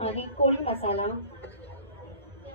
आणि कोळी मसाला,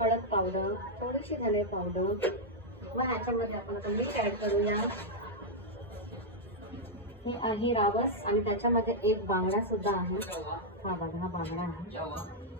हळद पावडर, थोडीशी धने पावडर. मग ह्याच्यामध्ये आपण आता मीठ ॲड करूया. हे आहे रावस आणि त्याच्यामध्ये एक बांगडा सुद्धा आहे. हा बघा, हा बांगडा आहे.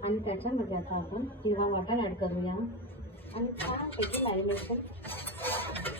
आणि त्याच्यामध्ये आता आपण हिरवा मटण ॲड करूया आणि छानपैकी मॅरिनेशन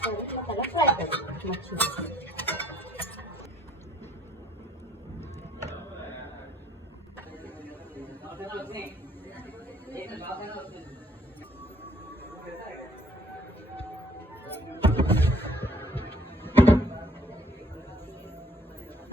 करून मग त्याला फ्राय करू मच्छी.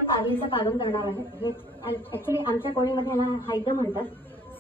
कारलीचं काढून करणार आहे. हे ॲक्च्युली आमच्या कोळीमध्ये याला हायतं म्हणतात.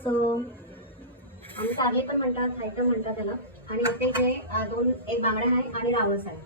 सो आम्ही कारली पण म्हणतात, हायतं म्हणतात त्याला. आणि इथे जे एक बांगडा आहे आणि रावस आहे.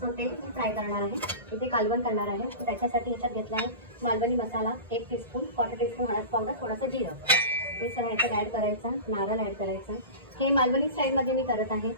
सो ते फ्राय करणार आहे. इथे कालवण करणार आहे. तर त्याच्यासाठी याच्यात घेतला आहे मालवणी मसाला 1 टीस्पून, 1/4 टीस्पून हळद पावडर, थोडंसं जिरं. हे सगळं याच्यात ॲड करायचं. नारळ ॲड करायचं. हे मालवणी स्टाईलमध्ये मी करत आहे.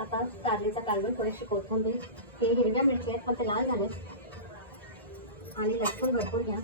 आता कारलीचा कालवण, थोडीशी कोथिंबीर. हे हिरव्या मिरची आहेत पण ते लाल झाले. आणि लसूण भरपूर घ्या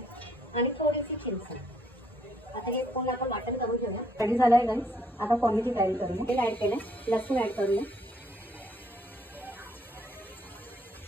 आणि थोडीशी चिंच. आता हे पूर्ण आपण वाटण करून घेऊया. रेडी झालं आहे गाईस. आता क्वांटिटी तयारी करूया. तेल ॲड केलं, लसूण ॲड करूया.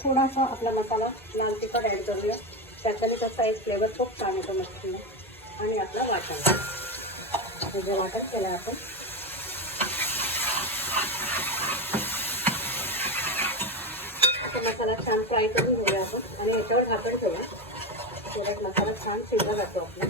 थोडासा आपला मसाला लाल तिखट ॲड करूया. त्याच्याने त्याचा एक फ्लेवर खूप छान येतो मच्छीला. आणि आपला वाटण, हे जे वाटण केलं आपण, मसाला छान फ्राय करून घेऊया आपण आणि याच्यावर झाकण ठेवूया. थोड्यात मसाला छान शिजला जातो आपला.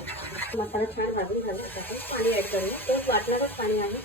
मसाला छान भाजून झाला. त्याच्यात पाणी ॲड करूया. तोच वाटणारच पाणी आहे.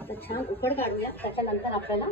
आता छान उकड काढूया. त्याच्यानंतर आपल्याला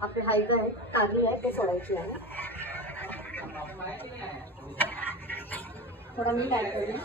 आपले हायचं आहे, कारली आहे, ते सोडायची आहे. थोडं मीठ ॲड करूया.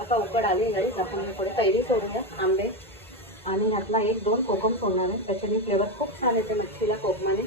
आता उकड आली गाईस. आपण थोडे कैरी सोडूया, आंबे. आणि ह्यातला 1-2 कोकम सोडणार आहे. त्याच्याने फ्लेवर खूप छान येते मच्छीला कोकमाने.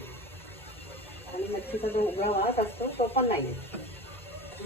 आणि मच्छीचा जो उघडा वास असतो तो पण नाही येत.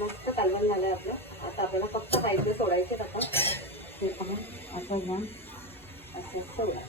मस्त कालवण झालं आहे आपलं. आता आपल्याला फक्त हायचे सोडायचे. आता ते पण असं घ्या, असं सोडा.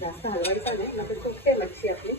जास्त हलवायचं नाही, नंतर तुटते मच्छी आपली.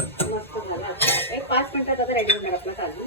मस्त झालं. एक 5 मिनिटात आता रेडी होणार आपला कालवण.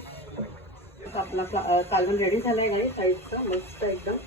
आपला कालवण रेडी झालं आहे गाई. साईडचं मस्त एकदम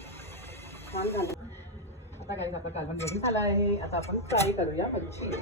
छान झालं. आता गाईस आपलं कालवण रेडी झालं आहे. आता आपण फ्राय करूया मच्छी.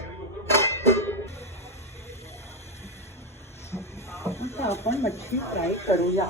आता आपण मच्छी फ्राय करूया.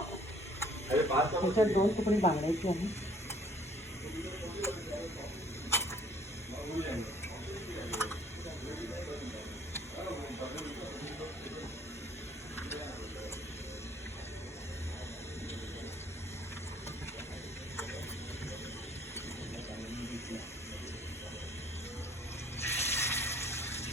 त्याच्यात 2 तुकडे बांगड्याची आहे.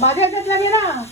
माझ्या हातातला घे ना.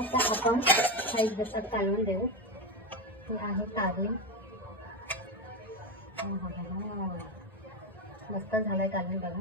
आता आपण साईड जसं कालवण देऊ. हे आहे कारली. मस्त झालंय कालवण बघा.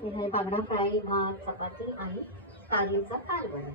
हे बांगडा फ्राय, भात, चपाती आणि कारलीचा कालवण.